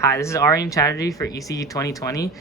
Hi, this is Aaryan Chatterjee for ECE 2020,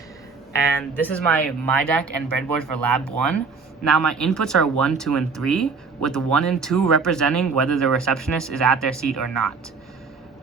and this is my MyDAC and breadboard for Lab 1. Now my inputs are 1, 2, and 3, with 1 and 2 representing whether the receptionist is at their seat or not,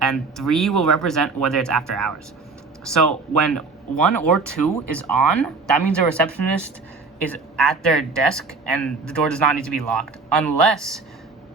and 3 will represent whether it's after hours. So when 1 or 2 is on, that means the receptionist is at their desk and the door does not need to be locked, unless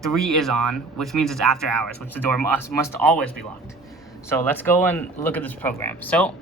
3 is on, which means it's after hours, which the door must always be locked. So let's go and look at this program. So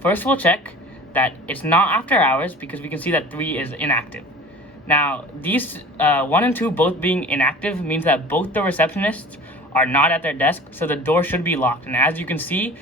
first we'll check that it's not after hours because we can see that 3 is inactive. Now these 1 and 2 both being inactive means that both the receptionists are not at their desk, so the door should be locked. And as you can see,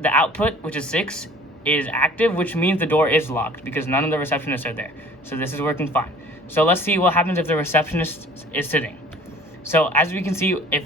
the output, which is 6, is active, which means the door is locked because none of the receptionists are there. So this is working fine. So let's see what happens if the receptionist is sitting. So as we can see, if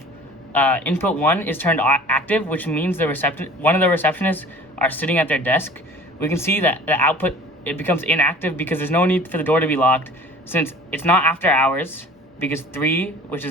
input 1 is turned active, which means one of the receptionists are sitting at their desk, we can see that the output, it becomes inactive because there's no need for the door to be locked since it's not after hours, because 3, which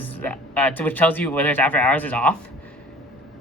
tells you whether it's after hours, is off,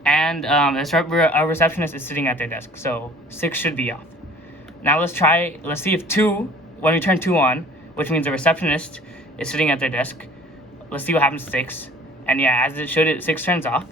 and a receptionist is sitting at their desk, so 6 should be off. Now let's see if 2, when we turn 2 on, which means the receptionist is sitting at their desk, let's see what happens to 6. And yeah, as it should, 6 turns off,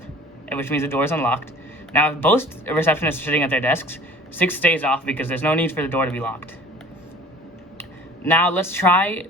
which means the door is unlocked. Now, if both receptionists are sitting at their desks, 6 stays off because there's no need for the door to be locked. Now, let's try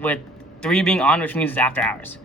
with 3 being on, which means it's after hours.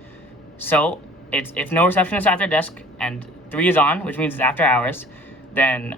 So, if no receptionist is at their desk and 3 is on, which means it's after hours, then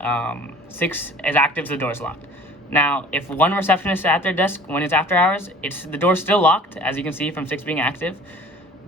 6 is active, so the door is locked. Now, if 1 receptionist is at their desk when it's after hours, the door's still locked, as you can see from 6 being active.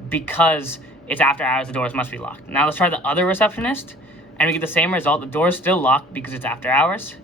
Because it's after hours, the doors must be locked. Now let's try the other receptionist, and we get the same result. The door is still locked because it's after hours.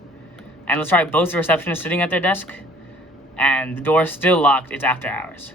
And let's try both the receptionists sitting at their desk, and the door is still locked. It's after hours.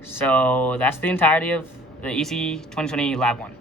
So that's the entirety of the ECE 2020 Lab 1.